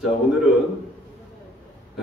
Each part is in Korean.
자, 오늘은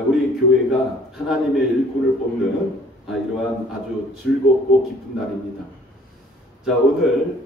우리 교회가 하나님의 일꾼을 뽑는 이러한 아주 즐겁고 기쁜 날입니다. 자, 오늘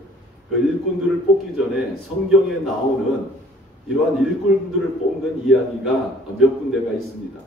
그 일꾼들을 뽑기 전에 성경에 나오는 이러한 일꾼들을 뽑는 이야기가 몇 군데가 있습니다.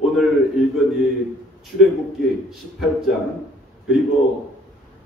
오늘 읽은 이 출애굽기 18장 그리고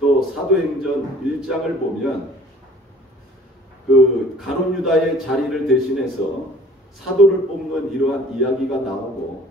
또 사도행전 1장을 보면 그 가룟 유다의 자리를 대신해서 사도를 뽑는 이러한 이야기가 나오고,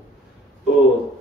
또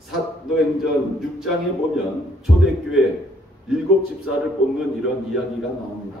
사도행전 6장에 보면 초대교회 7집사를 뽑는 이런 이야기가 나옵니다.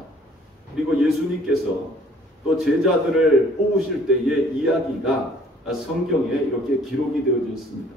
그리고 예수님께서 또 제자들을 뽑으실 때의 이야기가 성경에 이렇게 기록이 되어져 있습니다.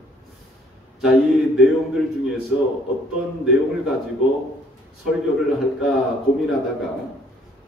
자, 이 내용들 중에서 어떤 내용을 가지고 설교를 할까 고민하다가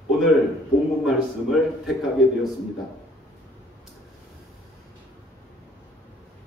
오늘 본문 말씀을 택하게 되었습니다.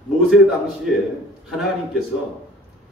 모세 당시에 하나님께서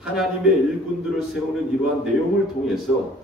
하나님의 일꾼들을 세우는 이러한 내용을 통해서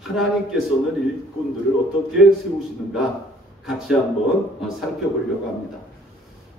하나님께서는 일꾼들을 어떻게 세우시는가 같이 한번 살펴보려고 합니다.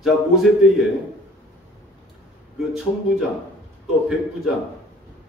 자, 모세 때에 그 천부장, 또 백부장,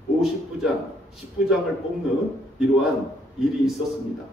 50부장, 10부장을 뽑는 이러한 일이 있었습니다.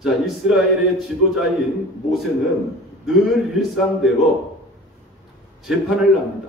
자, 이스라엘의 지도자인 모세는 늘 일상대로 재판을 합니다.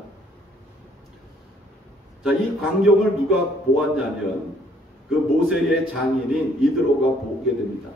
자, 이 광경을 누가 보았냐면 그 모세의 장인인 이드로가 보게 됩니다.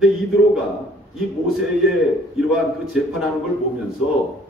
근데 이드로가 이 모세의 이러한 그 재판하는 걸 보면서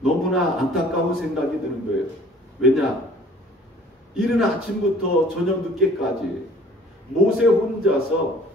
너무나 안타까운 생각이 드는 거예요. 왜냐? 이른 아침부터 저녁 늦게까지 모세 혼자서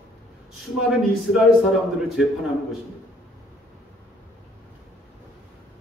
수많은 이스라엘 사람들을 재판하는 것입니다.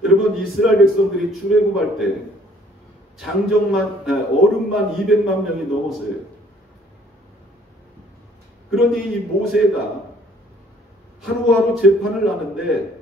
여러분, 이스라엘 백성들이 출애굽할 때 어른만 200만 명이 넘었어요. 그러니 이 모세가 하루하루 재판을 하는데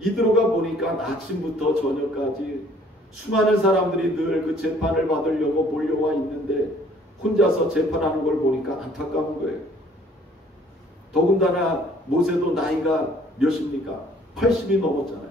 이드로가 보니까 아침부터 저녁까지 수많은 사람들이 늘 그 재판을 받으려고 몰려와 있는데 혼자서 재판하는 걸 보니까 안타까운 거예요. 더군다나 모세도 나이가 몇입니까? 80이 넘었잖아요.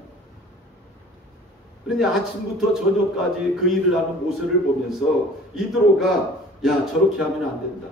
그러니 아침부터 저녁까지 그 일을 하는 모세를 보면서 이드로가 야, 저렇게 하면 안 된다.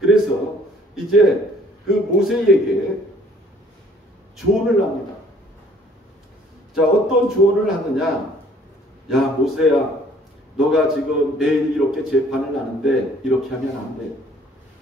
그래서 이제 그 모세에게 조언을 합니다. 자, 어떤 조언을 하느냐? 야, 모세야, 너가 지금 매일 이렇게 재판을 하는데 이렇게 하면 안 돼.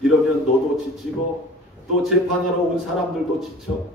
이러면 너도 지치고 또 재판하러 온 사람들도 지쳐.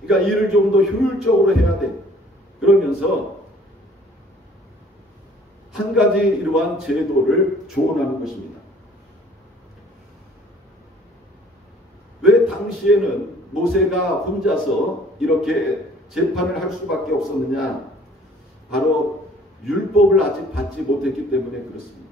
그러니까 일을 좀 더 효율적으로 해야 돼. 그러면서 한 가지 이러한 제도를 조언하는 것입니다. 왜 당시에는 모세가 혼자서 이렇게 재판을 할 수밖에 없었느냐? 바로 율법을 아직 받지 못했기 때문에 그렇습니다.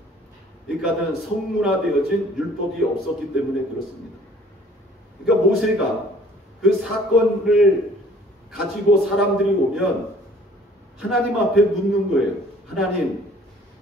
그러니까는 성문화되어진 율법이 없었기 때문에 그렇습니다. 그러니까 모세가 그 사건을 가지고 사람들이 오면 하나님 앞에 묻는 거예요. 하나님,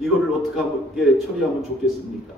이거를 어떻게 처리하면 좋겠습니까?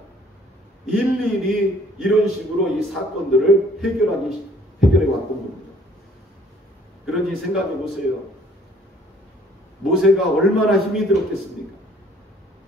일일이 이런 식으로 이 사건들을 해결해 왔던 겁니다. 그러니 생각해 보세요. 모세가 얼마나 힘이 들었겠습니까?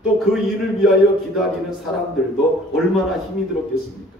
또 그 일을 위하여 기다리는 사람들도 얼마나 힘이 들었겠습니까?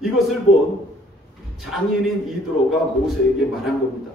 이것을 본 장인인 이드로가 모세에게 말한 겁니다.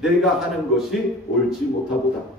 내가 하는 것이 옳지 못하도다.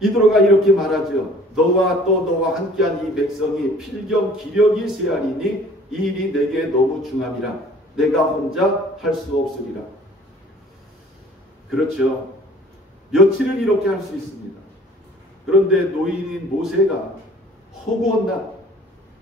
이드로가 이렇게 말하죠. 너와 또 너와 함께한 이 백성이 필경 기력이 세하리니 이 일이 내게 너무 중함이라. 내가 혼자 할 수 없으리라. 그렇죠. 며칠을 이렇게 할 수 있습니다. 그런데 노인인 모세가 허구한 날,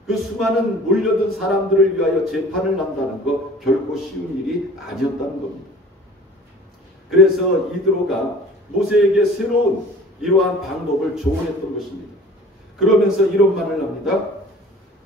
그 수많은 몰려든 사람들을 위하여 재판을 한다는 거 결코 쉬운 일이 아니었다는 겁니다. 그래서 이드로가 모세에게 새로운 이러한 방법을 조언했던 것입니다. 그러면서 이런 말을 합니다.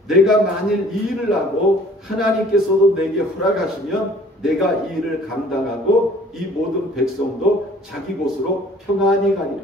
내가 만일 이 일을 하고 하나님께서도 내게 허락하시면 내가 이 일을 감당하고 이 모든 백성도 자기 곳으로 평안히 가리라.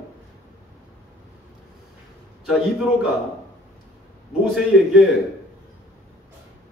자, 이드로가 모세에게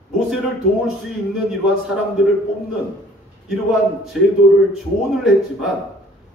모세를 도울 수 있는 이러한 사람들을 뽑는 이러한 제도를 조언을 했지만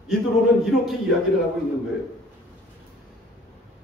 이드로는 이렇게 이야기를 하고 있는 거예요.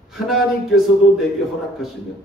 하나님께서도 내게 허락하시면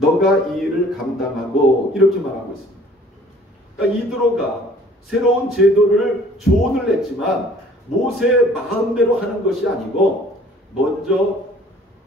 너가 이 일을 감당하고, 이렇게 말하고 있습니다. 그러니까 이드로가 새로운 제도를 조언을 했지만 모세의 마음대로 하는 것이 아니고 먼저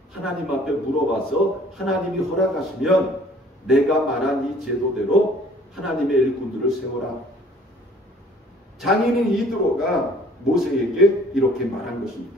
하나님 앞에 물어봐서 하나님이 허락하시면 내가 말한 이 제도대로 하나님의 일꾼들을 세워라. 장인인 이드로가 모세에게 이렇게 말한 것입니다.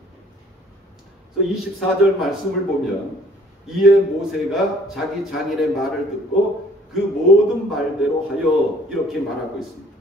그래서 24절 말씀을 보면 이에 모세가 자기 장인의 말을 듣고 그 모든 말대로 하여, 이렇게 말하고 있습니다.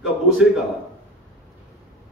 그러니까 모세가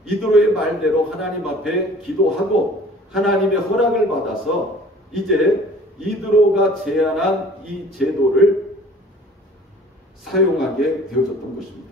이드로의 말대로 하나님 앞에 기도하고 하나님의 허락을 받아서 이제 이드로가 제안한 이 제도를 사용하게 되어졌던 것입니다.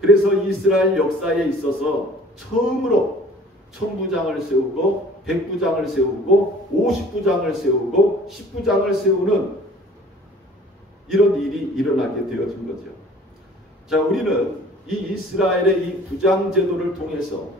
그래서 이스라엘 역사에 있어서 처음으로 천부장을 세우고 100부장을 세우고 50부장을 세우고 10부장을 세우는 이런 일이 일어나게 되어진 거죠. 자, 우리는 이 이스라엘의 이 부장 제도를 통해서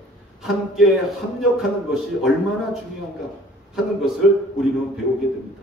함께 합력하는 것이 얼마나 중요한가 하는 것을 우리는 배우게 됩니다.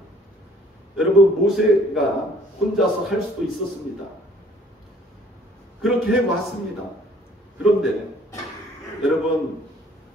여러분, 모세가 혼자서 할 수도 있었습니다. 그렇게 해왔습니다. 그런데 여러분,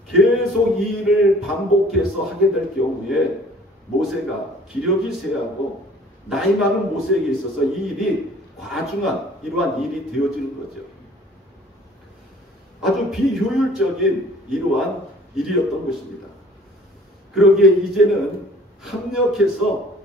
계속 이 일을 반복해서 하게 될 경우에 모세가 기력이 쇠하고 나이 많은 모세에게 있어서 이 일이 과중한 이러한 일이 되어지는 거죠. 아주 비효율적인 이러한 일이었던 것입니다. 그러기에 이제는 합력해서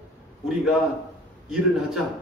우리가 일을 하자,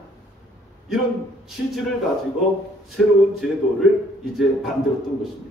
이런 취지를 가지고 새로운 제도를 이제 만들었던 것입니다.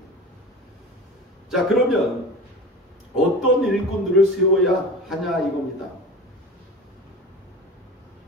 자, 그러면 어떤 일꾼들을 세워야 하냐 이겁니다.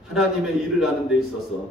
하나님의 일을 하는 데 있어서,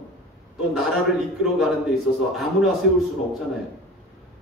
또 나라를 이끌어가는 데 있어서 아무나 세울 수는 없잖아요.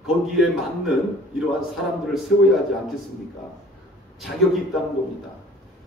거기에 맞는 이러한 사람들을 세워야 하지 않겠습니까? 자격이 있다는 겁니다.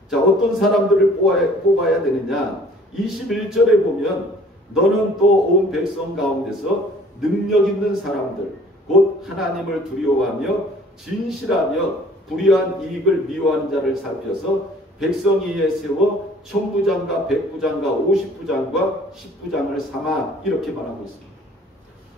자, 어떤 사람들을 뽑아야 되느냐? 21절에 보면 너는 또 온 백성 가운데서 능력 있는 사람들, 곧 하나님을 두려워하며 진실하며 불의한 이익을 미워하는 자를 살펴서 백성 위에 세워 천부장과 백부장과 50부장과 10부장을 삼아, 이렇게 말하고 있습니다.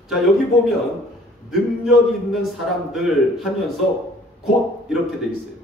자, 여기 보면 능력 있는 사람들 하면서 곧 이렇게 돼 있어요.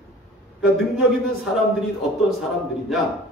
그러니까 능력 있는 사람들이 어떤 사람들이냐?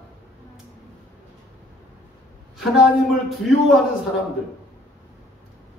하나님을 두려워하는 사람들.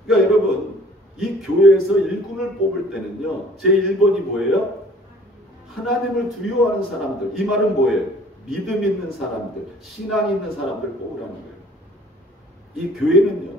그러니까 여러분, 이 교회에서 일꾼을 뽑을 때는요, 제1번이 뭐예요? 하나님을 두려워하는 사람들. 이 말은 뭐예요? 믿음 있는 사람들, 신앙 있는 사람들 뽑으라는 거예요. 이 교회는요,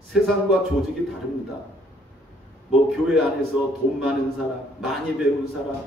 세상과 조직이 다릅니다. 뭐 교회 안에서 돈 많은 사람, 많이 배운 사람,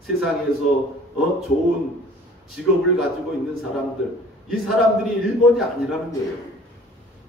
세상에서 좋은 직업을 가지고 있는 사람들, 이 사람들이 1번이 아니라는 거예요.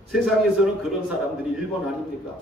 세상에서는 그런 사람들이 1번 아닙니까?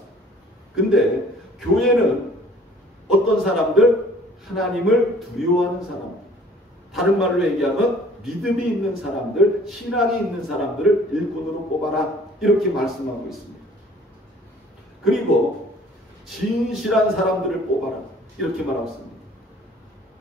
근데 교회는 어떤 사람들? 하나님을 두려워하는 사람들. 다른 말로 얘기하면 믿음이 있는 사람들, 신앙이 있는 사람들을 일꾼으로 뽑아라, 이렇게 말씀하고 있습니다. 그리고 진실한 사람들을 뽑아라, 이렇게 말하고 있습니다.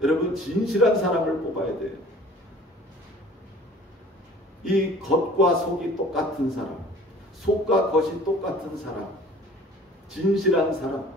여러분, 진실한 사람을 뽑아야 돼요. 이 겉과 속이 똑같은 사람, 속과 겉이 똑같은 사람, 진실한 사람.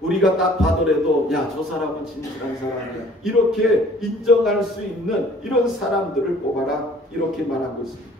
우리가 딱 봐더라도 야, 저 사람은 진실한 사람이야, 이렇게 인정할 수 있는 이런 사람들을 뽑아라, 이렇게 말하고 있습니다.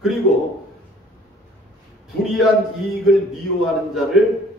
그리고 불의한 이익을 미워하는 자를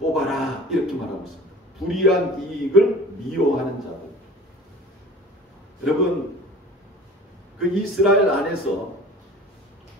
뽑아라, 이렇게 말하고 있습니다. 불의한 이익을 미워하는 자들. 여러분, 그 이스라엘 안에서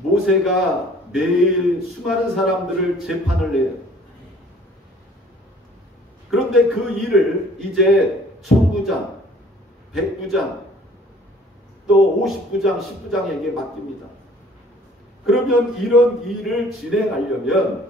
모세가 매일 수많은 사람들을 재판을 해요. 그런데 그 일을 이제 천부장, 백부장, 또 50부장, 10부장에게 맡깁니다. 그러면 이런 일을 진행하려면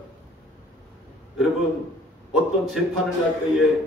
여러분, 어떤 재판을 할 때에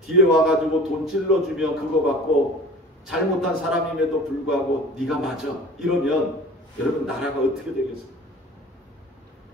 뒤에 와가지고 돈 찔러주면 그거 받고 잘못한 사람임에도 불구하고 네가 맞아 이러면 여러분, 나라가 어떻게 되겠어요?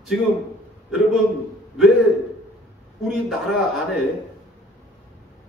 지금 여러분 왜 우리 나라 안에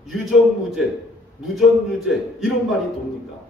유전무죄, 무전유죄 이런 말이 돕니까?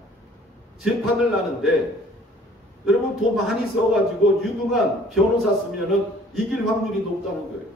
재판을 나는데 여러분 돈 많이 써가지고 유능한 변호사 쓰면은 이길 확률이 높다는 거예요.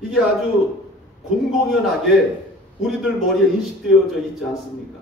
이게 아주 공공연하게 우리들 머리에 인식되어져 있지 않습니까?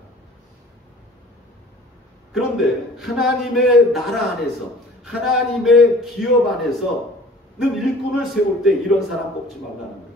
그런데 하나님의 나라 안에서, 하나님의 기업 안에서는 일꾼을 세울 때 이런 사람 뽑지 말라는 거예요.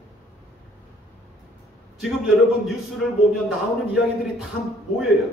지금 여러분 뉴스를 보면 나오는 이야기들이 다 뭐예요?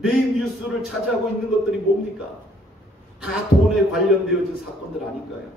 메인 뉴스를 차지하고 있는 것들이 뭡니까? 다 돈에 관련되어진 사건들 아닐까요?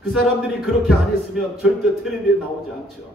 그 사람들이 그렇게 안 했으면 절대 텔레비에 나오지 않죠.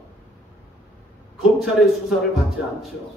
검찰의 수사를 받지 않죠.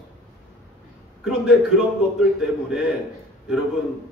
그런데 그런 것들 때문에 여러분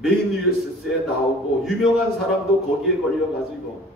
메인 뉴스에 나오고 유명한 사람도 거기에 걸려가지고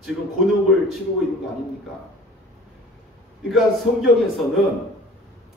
지금 곤욕을 치르고 있는 거 아닙니까? 그러니까 성경에서는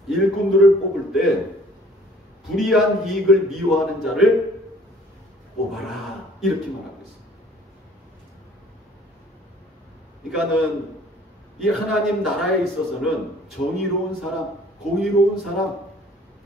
일꾼들을 뽑을 때 불의한 이익을 미워하는 자를 뽑아라 이렇게 말하고 있습니다. 그러니까는 이 하나님 나라에 있어서는 정의로운 사람, 공의로운 사람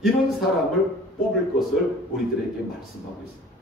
이런 사람을 뽑을 것을 우리들에게 말씀하고 있습니다.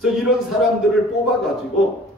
그래서 이런 사람들을 뽑아가지고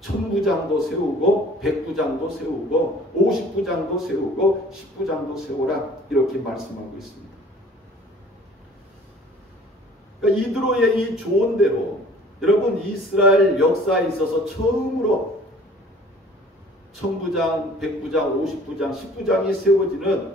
1000부장도 세우고 100부장도 세우고 50부장도 세우고 10부장도 세우라 이렇게 말씀하고 있습니다. 그러니까 이드로의 이 조언대로 여러분 이스라엘 역사에 있어서 처음으로 1000부장, 100부장, 50부장, 10부장이 세워지는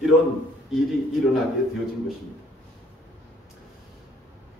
이런 일이 일어나게 되어진 것입니다.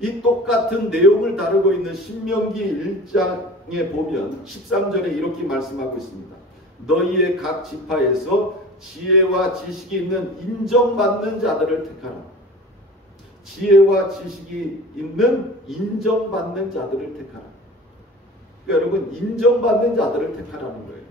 이 똑같은 내용을 다루고 있는 신명기 1장에 보면 13절에 이렇게 말씀하고 있습니다. 너희의 각 지파에서 지혜와 지식이 있는 인정받는 자들을 택하라. 지혜와 지식이 있는 인정받는 자들을 택하라. 그러니까 여러분 인정받는 자들을 택하라는 거예요.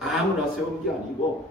아무나 세운 게 아니고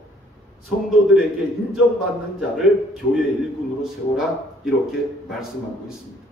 성도들에게 인정받는 자를 교회 일꾼으로 세워라 이렇게 말씀하고 있습니다.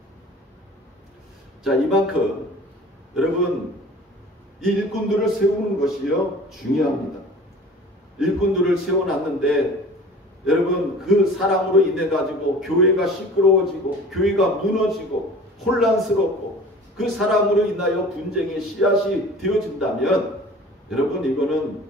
자, 이만큼 여러분 이 일꾼들을 세우는 것이요 중요합니다. 일꾼들을 세워놨는데 여러분 그 사람으로 인해 가지고 교회가 시끄러워지고 교회가 무너지고 혼란스럽고 그 사람으로 인하여 분쟁의 씨앗이 되어진다면 여러분 이거는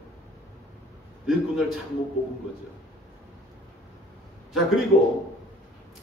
일꾼을 잘못 뽑은 거죠. 자, 그리고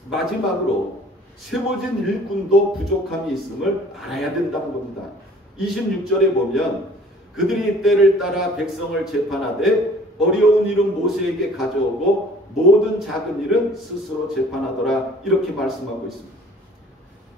마지막으로 세워진 일꾼도 부족함이 있음을 알아야 된다는 겁니다. 26절에 보면 그들이 때를 따라 백성을 재판하되 어려운 일은 모세에게 가져오고 모든 작은 일은 스스로 재판하더라 이렇게 말씀하고 있습니다.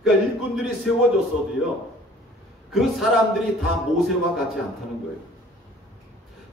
그러니까 일꾼들이 세워졌어도요 그 사람들이 다 모세와 같지 않다는 거예요.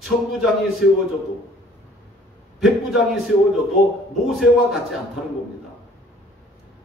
1000부장이 세워져도 100부장이 세워져도 모세와 같지 않다는 겁니다.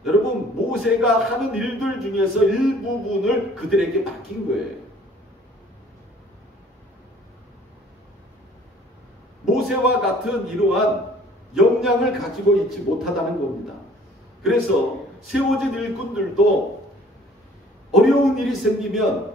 여러분 모세가 하는 일들 중에서 일부분을 그들에게 맡긴 거예요. 모세와 같은 이러한 역량을 가지고 있지 못하다는 겁니다. 그래서 세워진 일꾼들도 어려운 일이 생기면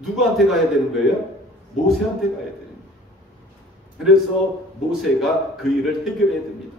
누구한테 가야 되는 거예요? 모세한테 가야 되는 거예요. 그래서 모세가 그 일을 해결해야 됩니다.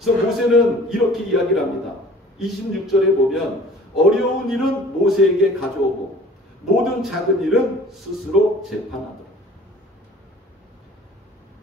그래서 모세는 이렇게 이야기를 합니다. 26절에 보면 어려운 일은 모세에게 가져오고 모든 작은 일은 스스로 재판하더라.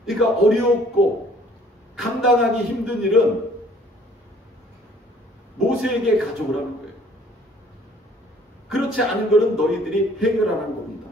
그러니까 어렵고 감당하기 힘든 일은 모세에게 가져오라는 거예요. 그렇지 않은 것은 너희들이 해결하라는 겁니다.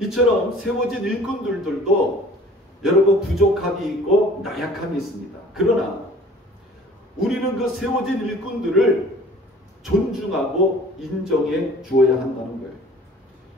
이처럼 세워진 일꾼들도 여러분 부족함이 있고 나약함이 있습니다. 그러나 우리는 그 세워진 일꾼들을 존중하고 인정해 주어야 한다는 거예요.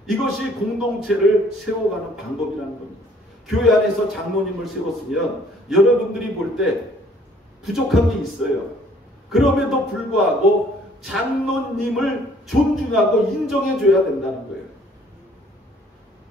이것이 공동체를 세워가는 방법이라는 겁니다. 교회 안에서 장로님을 세웠으면 여러분들이 볼 때 부족한 게 있어요. 그럼에도 불구하고 장로님을 존중하고 인정해 줘야 된다는 거예요.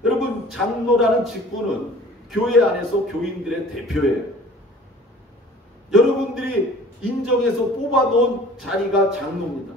여러분 장로라는 직분은 교회 안에서 교인들의 대표예요. 여러분들이 인정해서 뽑아놓은 자리가 장로입니다.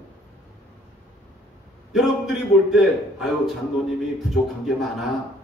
여러분들이 볼 때 아유 장로님이 부족한 게 많아.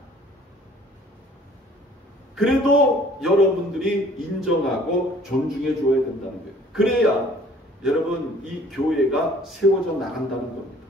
그래도 여러분들이 인정하고 존중해 줘야 된다는 거예요. 그래야 여러분 이 교회가 세워져 나간다는 겁니다.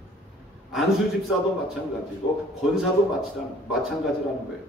안수 집사도 마찬가지고 권사도 마찬가지라는 거예요.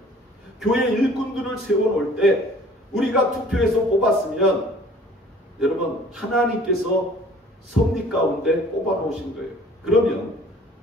교회 일꾼들을 세워놓을 때 우리가 투표해서 뽑았으면 여러분 하나님께서 섭리 가운데 뽑아놓으신 거예요. 그러면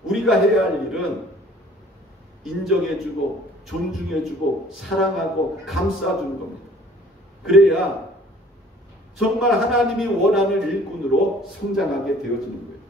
우리가 해야 할 일은 인정해주고 존중해주고 사랑하고 감싸주는 겁니다. 그래야 정말 하나님이 원하는 일꾼으로 성장하게 되어지는 거예요.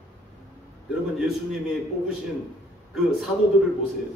여러분 예수님이 뽑으신 그 사도들을 보세요.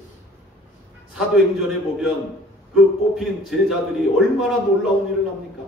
사도행전에 보면 그 뽑힌 제자들이 얼마나 놀라운 일을 합니까?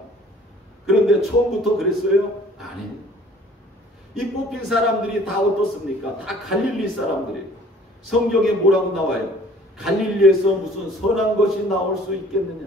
그런데 처음부터 그랬어요? 아니. 이 뽑힌 사람들이 다 어떻습니까? 다 갈릴리 사람들이에요. 성경에 뭐라고 나와요? 갈릴리에서 무슨 선한 것이 나올 수 있겠느냐?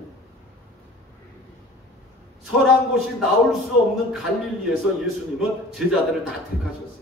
선한 것이 나올 수 없는 갈릴리에서 예수님은 제자들을 다 택하셨어요.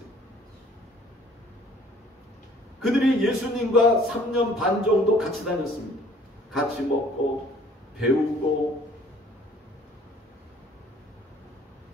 그들이 예수님과 3년 반 정도 같이 다녔습니다. 같이 먹고 배우고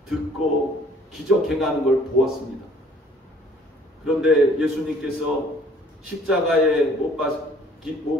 듣고 기적 행하는 걸 보았습니다. 그런데 예수님께서 십자가에 못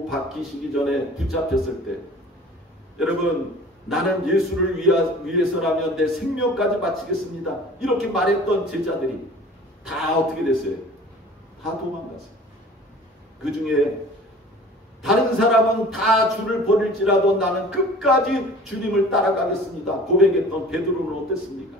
박히시기 전에 붙잡혔을 때 여러분 나는 예수를 위해서라면 내 생명까지 바치겠습니다. 이렇게 말했던 제자들이 다 어떻게 됐어요? 다 도망갔어요. 그 중에 다른 사람은 다 주를 버릴지라도 나는 끝까지 주님을 따라가겠습니다. 고백했던 베드로는 어땠습니까?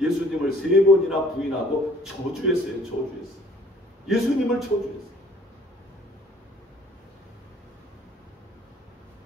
예수님을 3번이나 부인하고 저주했어요. 저주했어요. 예수님을 저주했어요.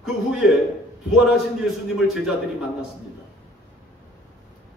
그 후에 부활하신 예수님을 제자들이 만났습니다.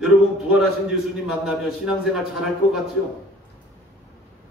여러분 부활하신 예수님 만나면 신앙생활 잘할 것 같죠?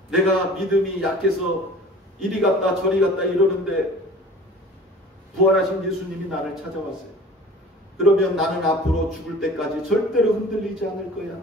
내가 믿음이 약해서 이리 갔다 저리 갔다 이러는데 부활하신 예수님이 나를 찾아왔어요. 그러면 나는 앞으로 죽을 때까지 절대로 흔들리지 않을 거야.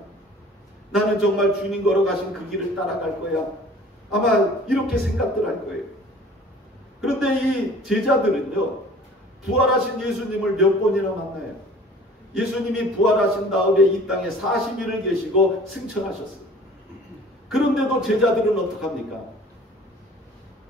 나는 정말 주님 걸어가신 그 길을 따라갈 거야. 아마 이렇게 생각들 할 거예요. 그런데 이 제자들은요. 부활하신 예수님을 몇 번이나 만나요. 예수님이 부활하신 다음에 이 땅에 40일을 계시고 승천하셨어요. 그런데도 제자들은 어떡합니까?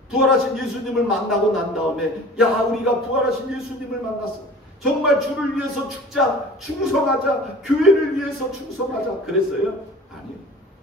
부활하신 예수님을 만나고 난 다음에 야 우리가 부활하신 예수님을 만났어. 정말 주를 위해서 죽자. 충성하자. 교회를 위해서 충성하자. 그랬어요? 아니요.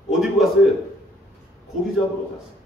어디로 갔어요? 고기 잡으러 갔어요.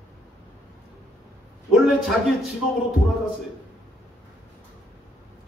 원래 자기의 직업으로 돌아갔어요.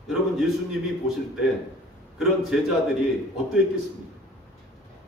여러분 예수님이 보실 때 그런 제자들이 어떠했겠습니까?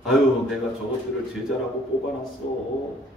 아유 내가 저것들을 제자라고 뽑아놨어.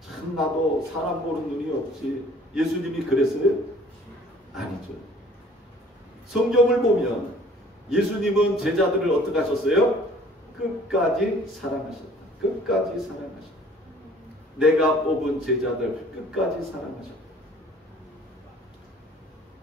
참 나도 사람 보는 눈이 없지. 예수님이 그랬어요? 아니죠. 성경을 보면 예수님은 제자들을 어떻게 하셨어요? 끝까지 사랑하셨다. 끝까지 사랑하셨다. 내가 뽑은 제자들 끝까지 사랑하셨다.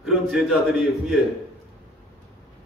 그런 제자들이 후에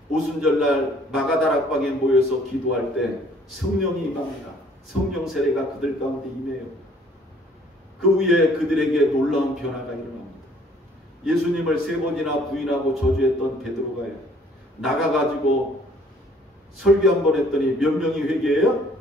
오순절날 마가다락방에 모여서 기도할 때 성령이 임합니다. 성령 세례가 그들 가운데 임해요. 그 후에 그들에게 놀라운 변화가 일어납니다. 예수님을 3번이나 부인하고 저주했던 베드로가요. 나가가지고 설교 한 번 했더니 몇 명이 회개해요?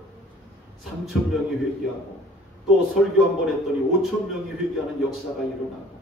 3,000명이 회개하고 또 설교 한 번 했더니 5,000명이 회개하는 역사가 일어나고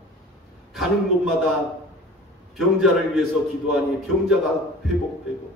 가는 곳마다 병자를 위해서 기도하니 병자가 회복되고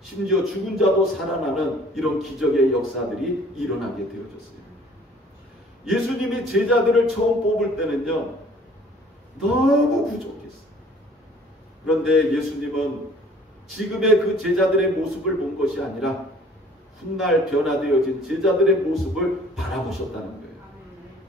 심지어 죽은 자도 살아나는 이런 기적의 역사들이 일어나게 되어졌어요. 예수님이 제자들을 처음 뽑을 때는요. 너무 부족했어요. 그런데 예수님은 지금의 그 제자들의 모습을 본 것이 아니라 훗날 변화되어진 제자들의 모습을 바라보셨다는 거예요.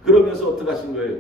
그러면서 어떻게 하신 거예요?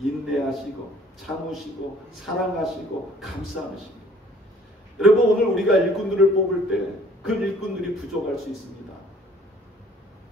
인내하시고 참으시고 사랑하시고 감사하시고. 여러분 오늘 우리가 일꾼들을 뽑을 때 그 일꾼들이 부족할 수 있습니다.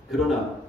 그러나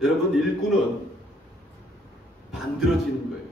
여러분 일꾼은 만들어지는 거예요.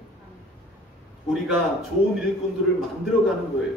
우리가 좋은 일꾼들을 만들어가는 거예요.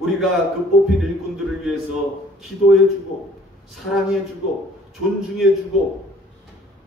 우리가 그 뽑힌 일꾼들을 위해서 기도해주고 사랑해주고 존중해주고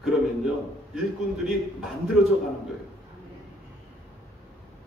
그러면요 일꾼들이 만들어져 가는 거예요.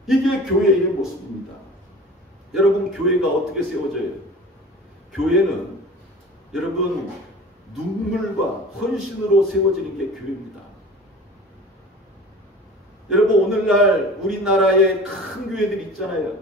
이게 교회의 모습입니다. 여러분 교회가 어떻게 세워져요? 교회는 여러분 눈물과 헌신으로 세워지는 게 교회입니다. 여러분 오늘날 우리나라에 큰 교회들 있잖아요.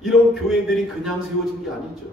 이런 교회들이 그냥 세워진 게 아니죠.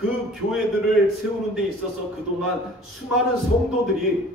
그 교회들을 세우는 데 있어서 그동안 수많은 성도들이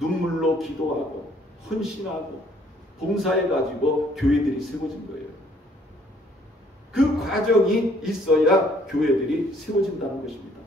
눈물로 기도하고 헌신하고 봉사해가지고 교회들이 세워진 거예요. 그 과정이 있어야 교회들이 세워진다는 것입니다.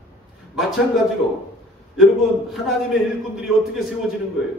마찬가지로 여러분 하나님의 일꾼들이 어떻게 세워지는 거예요?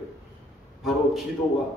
바로 기도와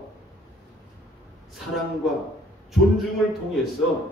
사랑과 존중을 통해서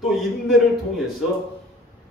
또 인내를 통해서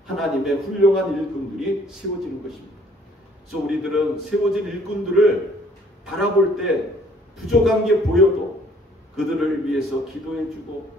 하나님의 훌륭한 일꾼들이 세워지는 것입니다. 그래서 우리들은 세워진 일꾼들을 바라볼 때 부족한 게 보여도 그들을 위해서 기도해주고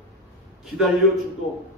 기다려주고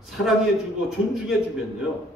사랑해주고 존중해주면요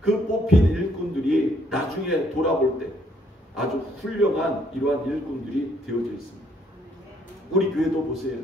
그 뽑힌 일꾼들이 나중에 돌아볼 때 아주 훌륭한 이러한 일꾼들이 되어져 있습니다. 우리 교회도 보세요.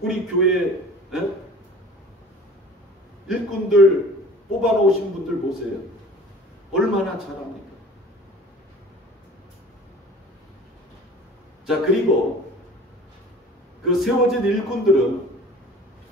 우리 교회 일꾼들 뽑아놓으신 분들 보세요. 얼마나 잘합니까? 자, 그리고 그 세워진 일꾼들은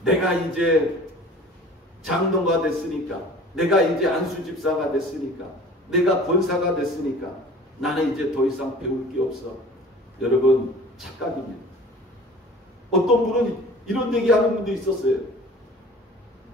내가 이제 장로가 됐으니까, 내가 이제 안수집사가 됐으니까, 내가 권사가 됐으니까 나는 이제 더 이상 배울 게 없어. 여러분 착각입니다. 어떤 분은 이런 얘기하는 분도 있었어요.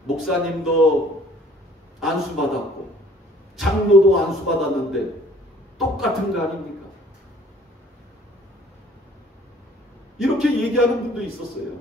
목사님도 안수받았고 장로도 안수받았는데 똑같은 거 아닙니까? 이렇게 얘기하는 분도 있었어요.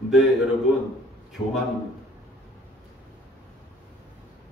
근데 여러분 교만입니다.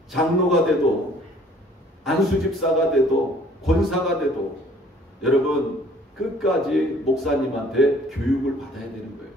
장로가 돼도 안수집사가 돼도 권사가 돼도 여러분 끝까지 목사님한테 교육을 받아야 되는 거예요.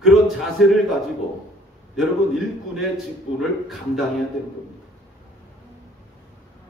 그런 자세를 가지고 여러분 일꾼의 직분을 감당해야 되는 겁니다.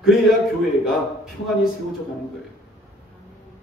그래야 교회가 평안히 세워져 가는 거예요.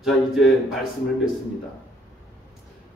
자, 이제 말씀을 맺습니다.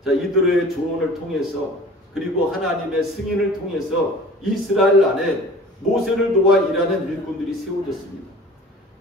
자, 이들의 조언을 통해서 그리고 하나님의 승인을 통해서 이스라엘 안에 모세를 도와 일하는 일꾼들이 세워졌습니다.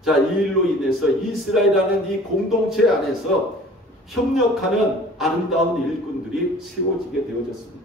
자, 이 일로 인해서 이스라엘이라는 이 공동체 안에서 협력하는 아름다운 일꾼들이 세워지게 되어졌습니다.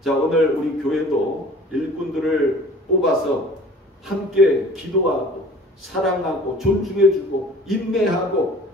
자, 오늘 우리 교회도 일꾼들을 뽑아서 함께 기도하고 사랑하고 존중해주고 인내하고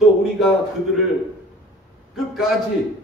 또 우리가 그들을 끝까지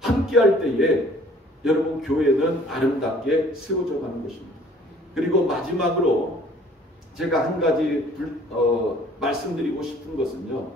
함께할 때에 여러분 교회는 아름답게 세워져 가는 것입니다. 그리고 마지막으로 제가 한 가지 말씀드리고 싶은 것은요.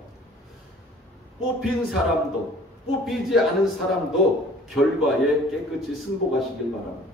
뽑힌 사람도 뽑히지 않은 사람도 결과에 깨끗이 승복하시길 바랍니다.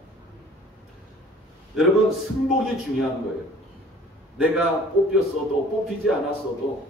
여러분 승복이 중요한 거예요. 내가 뽑혔어도 뽑히지 않았어도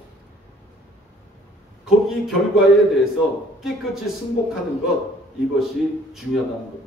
거기 결과에 대해서 깨끗이 승복하는 것 이것이 중요하다는 겁니다.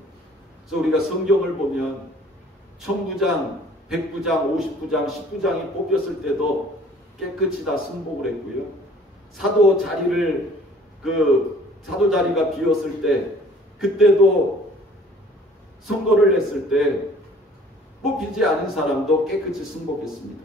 그래서 우리가 성경을 보면 천부장, 백부장, 50부장, 10부장이 뽑혔을 때도 깨끗이 다 승복을 했고요. 사도 자리가 비었을 때 그때도 선거를 했을 때 뽑히지 않은 사람도 깨끗이 승복했습니다.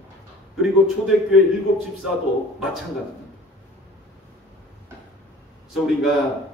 그리고 초대교회 7집사도 마찬가지입니다. 그래서 우리가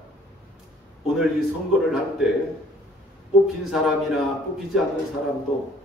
오늘 이 선거를 할 때 뽑힌 사람이나 뽑히지 않는 사람도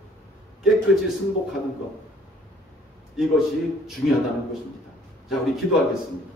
깨끗이 승복하는 것 이것이 중요하다는 것입니다. 자, 우리 기도하겠습니다.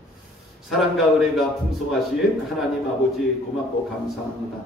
사랑과 은혜가 풍성하신 하나님 아버지 고맙고 감사합니다.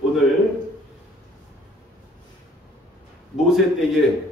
오늘 모세 때에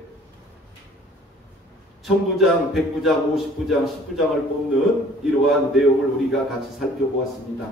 천부장, 백부장, 50부장, 10부장을 뽑는 이러한 내용을 우리가 같이 살펴보았습니다.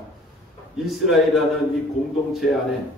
이스라엘이라는 이 공동체 안에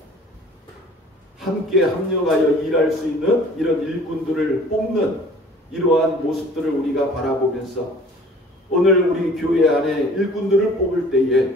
함께 합력하여 일할 수 있는 이런 일꾼들을 뽑는 이러한 모습들을 우리가 바라보면서 오늘 우리 교회 안에 일꾼들을 뽑을 때에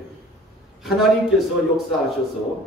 하나님께서 역사하셔서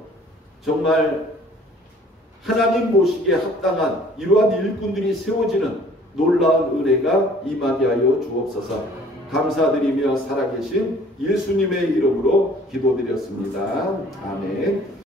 정말 하나님 모시기에 합당한 이러한 일꾼들이 세워지는 놀라운 은혜가 임하게 하여 주옵소서. 감사드리며 살아계신 예수님의 이름으로 기도드렸습니다. 아멘.